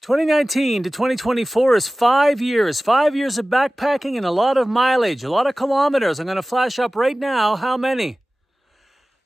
2019 to 2024 is 5 years. 5 years of backpacking and a lot of mileage, a lot of kilometers. I'm going to flash up right now how many.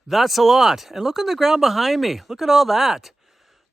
That's a lot. And look on the ground behind me. Look at all that.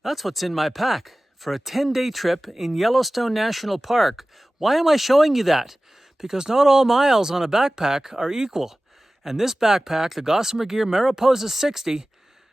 That's what's in my pack for a 10-day trip in Yellowstone National Park. Why am I showing you that? Because not all miles on a backpack are equal. And this backpack, the Gossamer Gear Mariposa 60,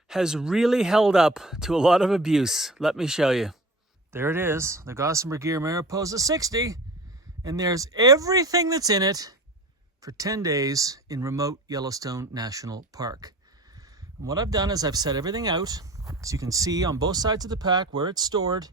has really held up to a lot of abuse. Let me show you. There it is, the Gossamer Gear Mariposa 60, and there's everything that's in it for 10 days in remote Yellowstone National Park. And what I've done is I've set everything out so you can see on both sides of the pack where it's stored.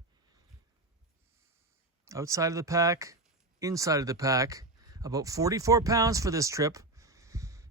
Outside of the pack, inside of the pack, about 44 pounds for this trip,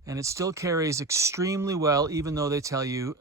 and it still carries extremely well, even though they tell you,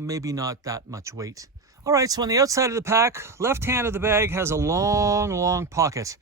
maybe not that much weight. All right, so on the outside of the pack, left hand of the bag has a long pocket.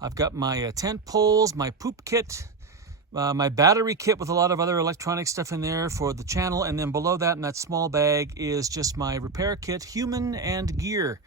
I've got my tent poles, my poop kit, my battery kit with a lot of other electronic stuff in there for the channel, and then below that in that small bag is just my repair kit, human and gear.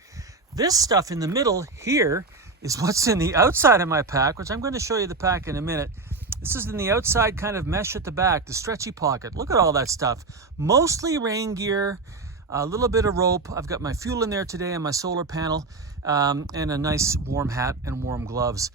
This stuff in the middle here is what's in the outside of my pack, which I'm going to show you the pack in a minute. This is in the outside kind of mesh at the back, the stretchy pocket. Look at all that stuff. Mostly rain gear. A little bit of rope. I've got my fuel in there today and my solar panel, and a nice warm hat and warm gloves.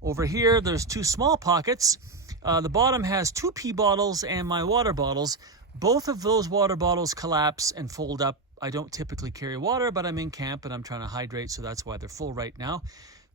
Over here, there's two small pockets. The bottom has 2 pee bottles and my water bottles. Both of those water bottles collapse and fold up. I don't typically carry water, but I'm in camp and I'm trying to hydrate, so that's why they're full right now.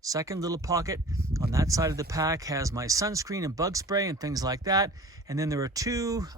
Second little pocket on that side of the pack has my sunscreen and bug spray and things like that. And then there are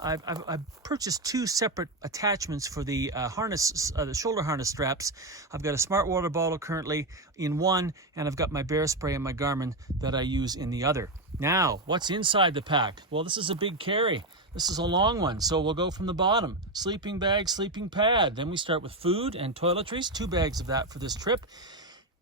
I've purchased 2 separate attachments for the the shoulder harness straps. I've got a smart water bottle currently in one, and I've got my bear spray and my Garmin that I use in the other. Now, what's inside the pack? Well, this is a big carry. This is a long one, so we'll go from the bottom. Sleeping bag, sleeping pad. Then we start with food and toiletries, 2 bags of that for this trip.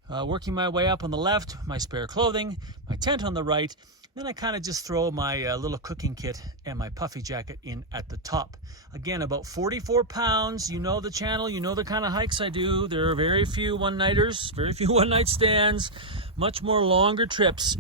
Working my way up on the left, my spare clothing, my tent on the right. Then I kind of just throw my little cooking kit and my puffy jacket in at the top. Again, about 44 pounds. You know the channel, you know the kind of hikes I do. There are very few one-nighters, very few one-night stands, much more longer trips.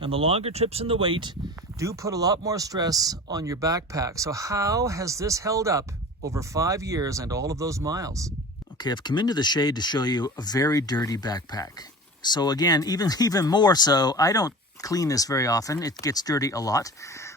And the longer trips and the weight do put a lot more stress on your backpack. So how has this held up over 5 years and all of those miles? Okay, I've come into the shade to show you a very dirty backpack. So again, even more so, I don't clean this very often. It gets dirty a lot.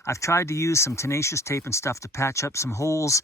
I've tried to use some tenacious tape and stuff to patch up some holes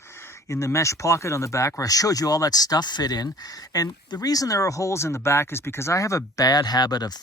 in the mesh pocket on the back where I showed you all that stuff fit in. And the reason there are holes in the back is because I have a bad habit of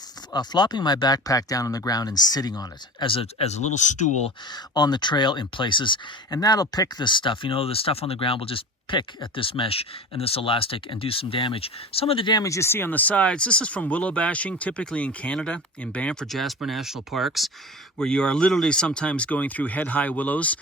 flopping my backpack down on the ground and sitting on it as a little stool on the trail in places. And that'll pick this stuff. You know, the stuff on the ground will just pick at this mesh and this elastic and do some damage. Some of the damage you see on the sides, this is from willow bashing, typically in Canada, in Banff or Jasper National Parks, where you are literally sometimes going through head-high willows.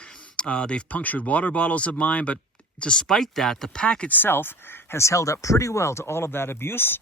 They've punctured water bottles of mine, but despite that, the pack itself has held up pretty well to all of that abuse.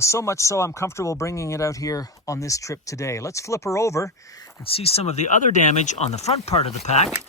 So much so I'm comfortable bringing it out here on this trip today. Let's flip her over and see some of the other damage on the front part of the pack.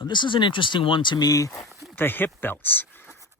And this is an interesting one to me, the hip belts.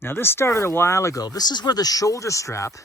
Now this started a while ago. This is where the shoulder strap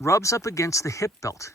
rubs up against the hip belt.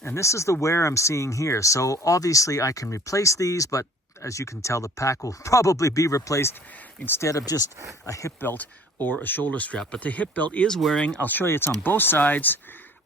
And this is the wear I'm seeing here. So obviously I can replace these, but as you can tell, the pack will probably be replaced instead of just a hip belt or a shoulder strap. But the hip belt is wearing. I'll show you it's on both sides.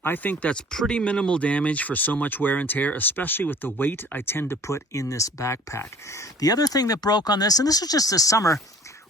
I think that's pretty minimal damage for so much wear and tear, especially with the weight I tend to put in this backpack. The other thing that broke on this, and this was just this summer,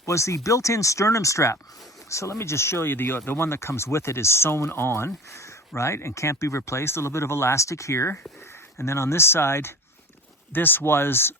was the built-in sternum strap. So let me just show you the one that comes with it is sewn on, right, and can't be replaced. A little bit of elastic here. And then on this side, this was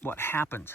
what happened.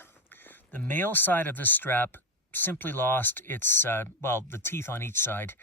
The male side of this strap simply lost its, the teeth on each side,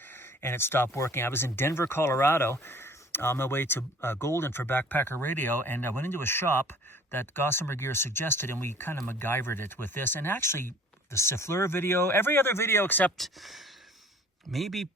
and it stopped working. I was in Denver, Colorado, on my way to Golden for Backpacker Radio, and I went into a shop that Gossamer Gear suggested, and we kind of MacGyvered it with this. And actually, the Siffleur video, every other video except maybe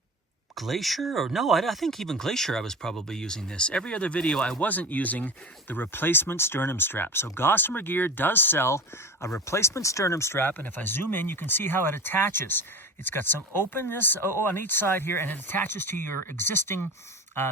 Glacier, or no, I think even Glacier I was probably using this. Every other video I wasn't using the replacement sternum strap. So Gossamer Gear does sell a replacement sternum strap, and if I zoom in, you can see how it attaches. It's got some openness on each side here, and it attaches to your existing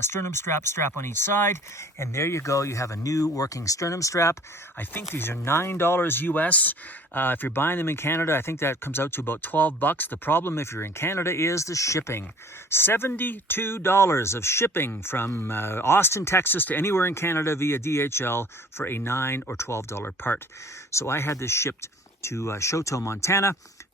sternum strap on each side, and there you go. You have a new working sternum strap. I think these are $9 US. If you're buying them in Canada, I think that comes out to about 12 bucks. The problem if you're in Canada is the shipping. $72 of shipping from Austin, Texas to anywhere in Canada via DHL for a $9 or $12 part. So I had this shipped to Choteau, Montana.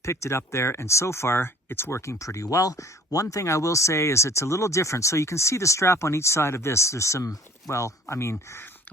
Picked it up there, and so far it's working pretty well. One thing I will say is it's a little different. So you can see the strap on each side of this. There's some, well, I mean,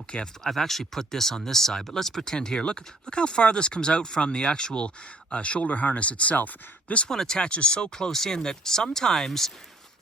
okay, I've actually put this on this side, but let's pretend here. Look how far this comes out from the actual shoulder harness itself. This one attaches so close in that sometimes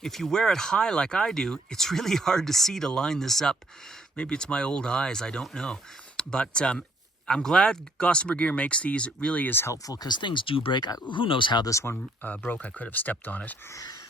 if you wear it high like I do, it's really hard to see to line this up. Maybe it's my old eyes, I don't know. But I'm glad Gossamer Gear makes these. It really is helpful because things do break. Who knows how this one broke? I could have stepped on it.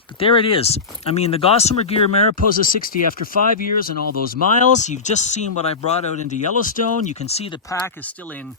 But there it is. I mean, the Gossamer Gear Mariposa 60 after 5 years and all those miles. You've just seen what I brought out into Yellowstone. You can see the pack is still in,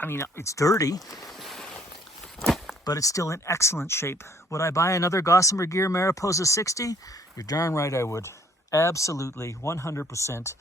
I mean, it's dirty, but it's still in excellent shape. Would I buy another Gossamer Gear Mariposa 60? You're darn right I would. Absolutely, 100%.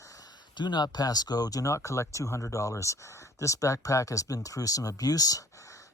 Do not pass go. Do not collect $200. This backpack has been through some abuse,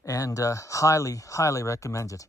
and highly, highly recommended.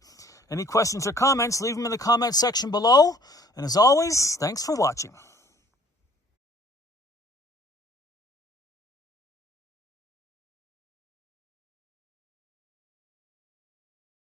Any questions or comments, leave them in the comment section below. And as always, thanks for watching.